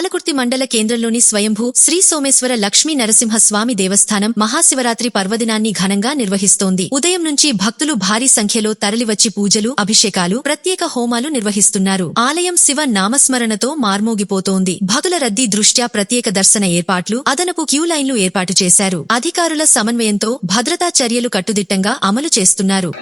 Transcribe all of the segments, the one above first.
పాలకుర్తి మండల కేంద్రంలోని స్వయంభూ శ్రీ సోమేశ్వర లక్ష్మీ నరసింహస్వామి దేవస్థానం మహాశివరాత్రి పర్వదినాన్ని ఘనంగా నిర్వహిస్తోంది. ఉదయం నుంచి భక్తులు భారీ సంఖ్యలో తరలివచ్చి పూజలు, అభిషేకాలు, ప్రత్యేక హోమాలు నిర్వహిస్తున్నారు. ఆలయం శివ నామస్మరణతో మార్మోగిపోతోంది. భక్తుల రద్దీ దృష్ట్యా ప్రత్యేక దర్శన ఏర్పాట్లు, అదనపు క్యూ లైన్లు ఏర్పాటు చేశారు. అధికారుల సమన్వయంతో భద్రతా చర్యలు కట్టుదిట్టంగా అమలు చేస్తున్నారు.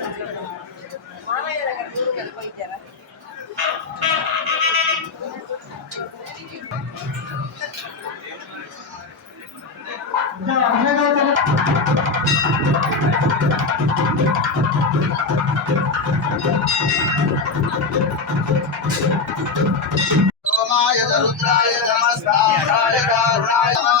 रुद्राय नमस्ताय कारुणाय नमः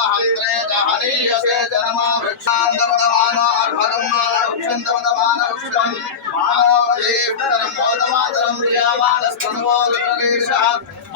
हनीयसे जनमा वृक्षान्तमदमानो अर्भगमानवृक्षन्तमदमानवृक्षं मानवदेवतरं मोदमातरं प्रियामानस्तनवो रुद्रनीर्षः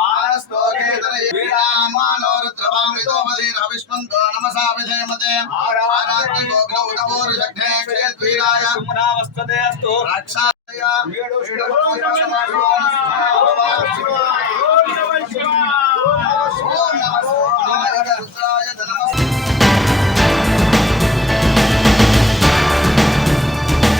मानस्तोकेतनये वीरान्मानो रुद्रवामितोपदीर्हविष्मन्तो नमसा विधेमते आराध्य गोग्रौनवोरुजघ्ने क्षेत्वीराय सुमनावस्तते अस्तु रक्षाय